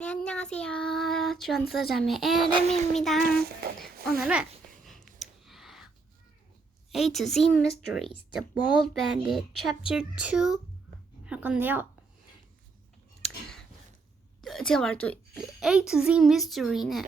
네, 안녕하세요. 주원스자매 에르미입니다. 오늘은 AtoZ Mysteries, The Bald Bandit, chapter 2 할 건데요. 제가 말했죠. AtoZ Mystery는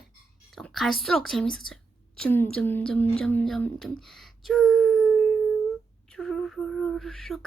좀 갈수록 재밌어져요. 쭉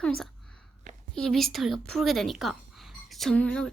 하면서 이제 미스터리가 풀게 되니까 점점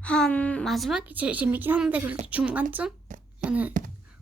한 마지막이 제일 재밌긴 한데 그래도 중간쯤에는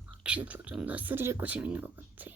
확실히 좀 더 스릴 있고 재밌는 것 같아요.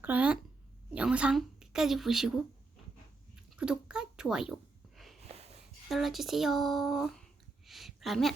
그러면 영상 끝까지 보시고 구독과 좋아요 눌러주세요. 그러면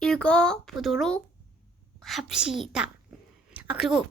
읽어보도록 합시다. 그리고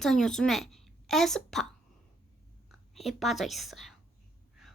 전 요즘에 에스파에 빠져 있어요.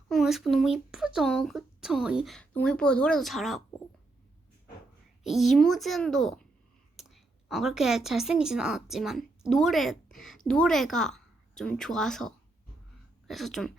에스파 너무 이쁘죠? 그쵸? 너무 이쁘고 노래도 잘하고 이무진도 그렇게 잘생기진 않았지만 노래가 좀 좋아서 그래서 좀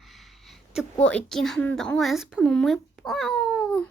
듣고 있긴 한데 에스파 너무 예뻐요.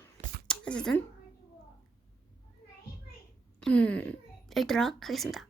어쨌든 읽도록 하겠습니다.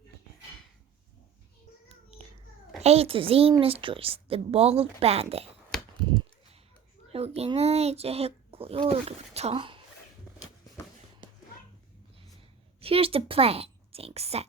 AtoZ Mysteries, The Bald Bandit. 여기는 이제 했고요. 여기부터. Here's the plan, Dink said.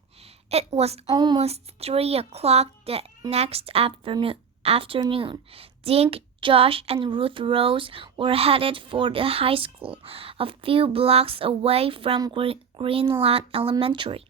It was almost 3 o'clock the next afternoon. Dink, Josh, and Ruth Rose were headed for the high school, a few blocks away from Greenlawn Elementary.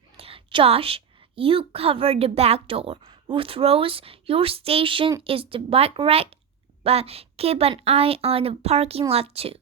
Josh, you cover the back door. Ruth Rose, your station is the bike rack, but keep an eye on the parking lot too.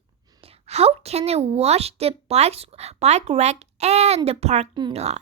How can I watch the bike rack and the parking lot?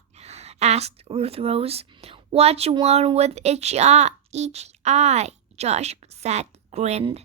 Asked Ruth Rose. Watch one with each eye, Josh said, grinned.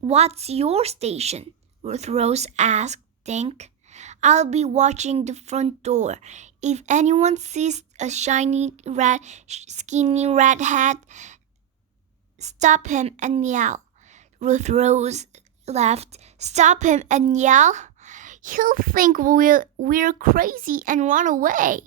What's your station? Ruth Rose asked Dink. I'll be watching the front door. If anyone sees a skinny redhead, stop him and yell. Ruth Rose laughed. Stop him and yell? He'll think we're crazy and run away.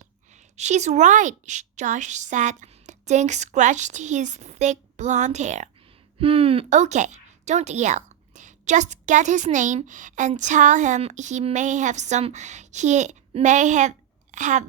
She's right, Josh said. Dink scratched his thick blonde hair. Okay, don't yell. Just get his name and tell him he may have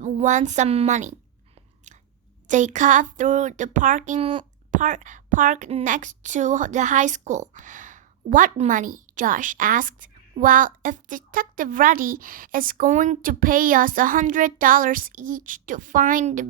won some money. They cut through the park next to the high school. What money? Josh asked. Well, if Detective Reddy is going to pay us $100 each to find the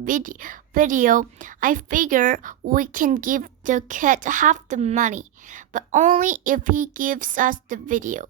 video, I figure we can give the kid half the money, but only if he gives us the video.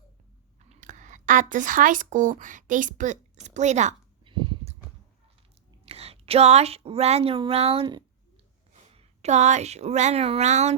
At the high school, they split up. Josh ran around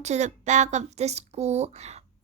to the back of the school.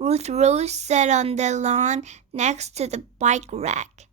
Ruth Rose sat on the lawn next to the bike rack.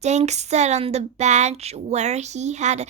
Dink sat on the bench where he had a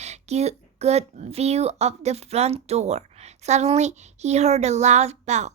good view of the front door. Suddenly, he heard a loud bell.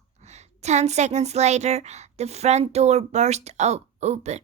10 seconds later, the front door burst open.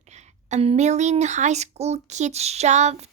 A million high school kids shoved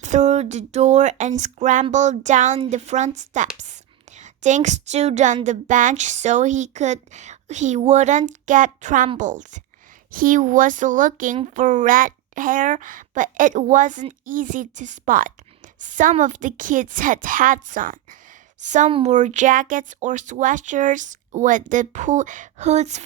through the door and scrambled down the front steps. Dink stood on the bench so he wouldn't get trampled. He was looking for red hair, but it wasn't easy to spot. Some of the kids had hats on. Some wore jackets or sweatshirts with the hoods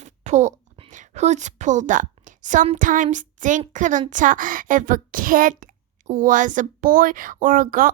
pulled up. Sometimes Dink couldn't tell if a kid was a boy or a girl.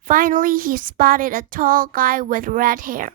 Finally, he spotted a tall guy with red hair.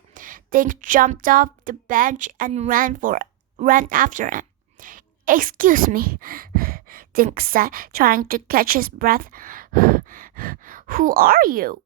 Dink jumped off the bench and ran after him. Excuse me, Dink said, trying to catch his breath. Who are you?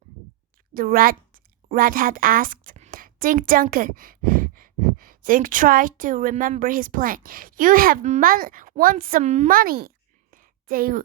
The redhead asked. Dink Duncan, Dink tried to remember his plan. You have want some money. The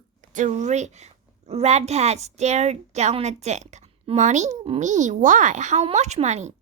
redhead stared down at Dink. Money? Me? Why? How much money?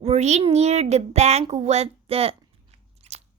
Were you near the bank with the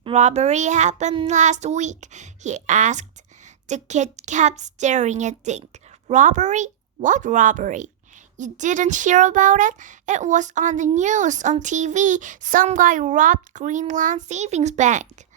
robbery happened last week? He asked. The kid kept staring at Dink. Robbery? What robbery? You didn't hear about it? It was on the news, on TV. Some guy robbed Greenland Savings Bank.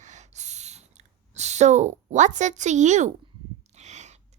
So, what's it to you?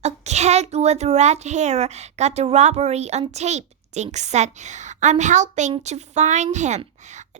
A kid with red hair got the robbery on tape, Dink said. I'm helping to find him.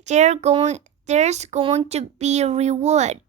There's going to be a reward.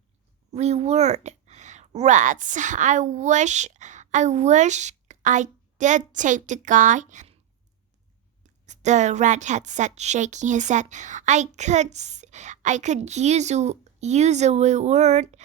Rats, I wish I did tape the guy. The redhead said, shaking his head. I could use a reward,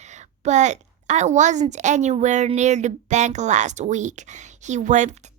but I wasn't anywhere near the bank last week. He waved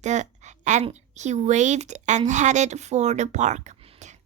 and headed for the park.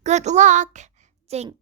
Good luck, Dink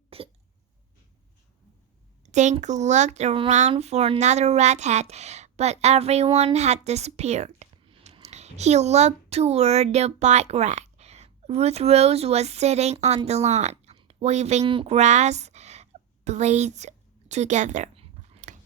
looked around for another redhead, but everyone had disappeared. He looked toward the bike rack. Ruth Rose was sitting on the lawn, waving grass blades together.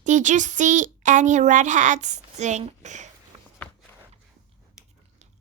Did you see any redheads? Dink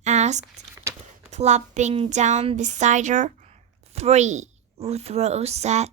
asked, plopping down beside her. 3, Ruth Rose said.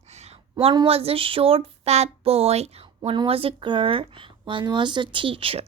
One was a short, fat boy, one was a girl, one was a teacher.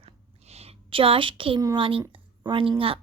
Josh came running up.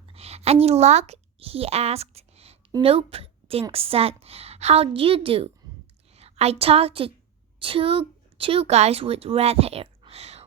Any luck? He asked. Nope, Dink said. How'd you do? I talked to two guys with red hair.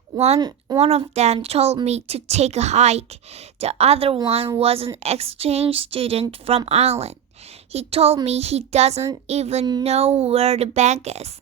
One of them told me to take a hike. The other one was an exchange student from Ireland. He told me he doesn't even know where the bank is.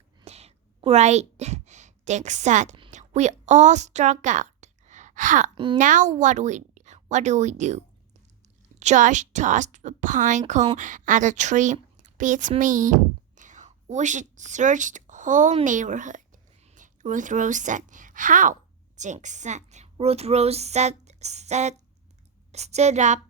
Great, Dink said. We all struck out. Now what do we do? Josh tossed a pine cone at a tree. Beats me. We should search the whole neighborhood, Ruth Rose said. How? Dink said. Ruth Rose stood up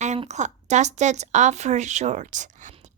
and dusted off her shorts.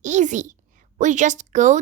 Easy. We just go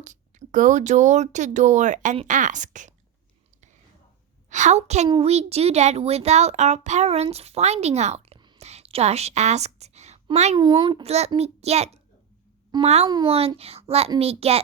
door to door and ask. How can we do that without our parents finding out? Josh asked. Mine won't let me get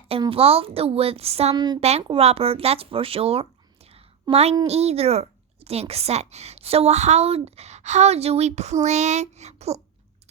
involved with some bank robber, that's for sure. Mine either, Dink said. So how do we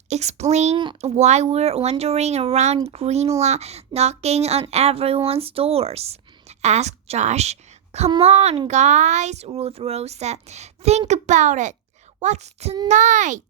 explain why we're wandering around Greenland knocking on everyone's doors? Asked Josh. Come on, guys, Ruth Rose said. Think about it. What's tonight?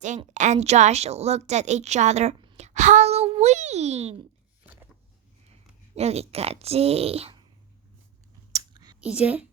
Dink and Josh looked at each other. Halloween! 여기까지. 이제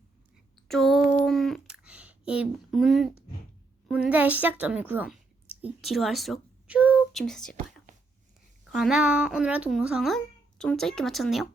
좀 문제의 시작점이고요. 뒤로 갈수록 쭉 재밌어질 거예요. 그러면 오늘의 동영상은 좀 짧게 마쳤네요.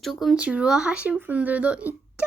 조금 지루하신 분들도 있죠.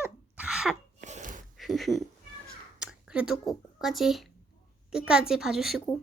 그래도 끝까지 봐주시고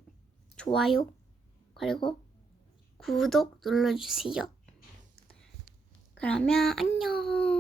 좋아요 그리고 구독 눌러주세요. 그러면 안녕.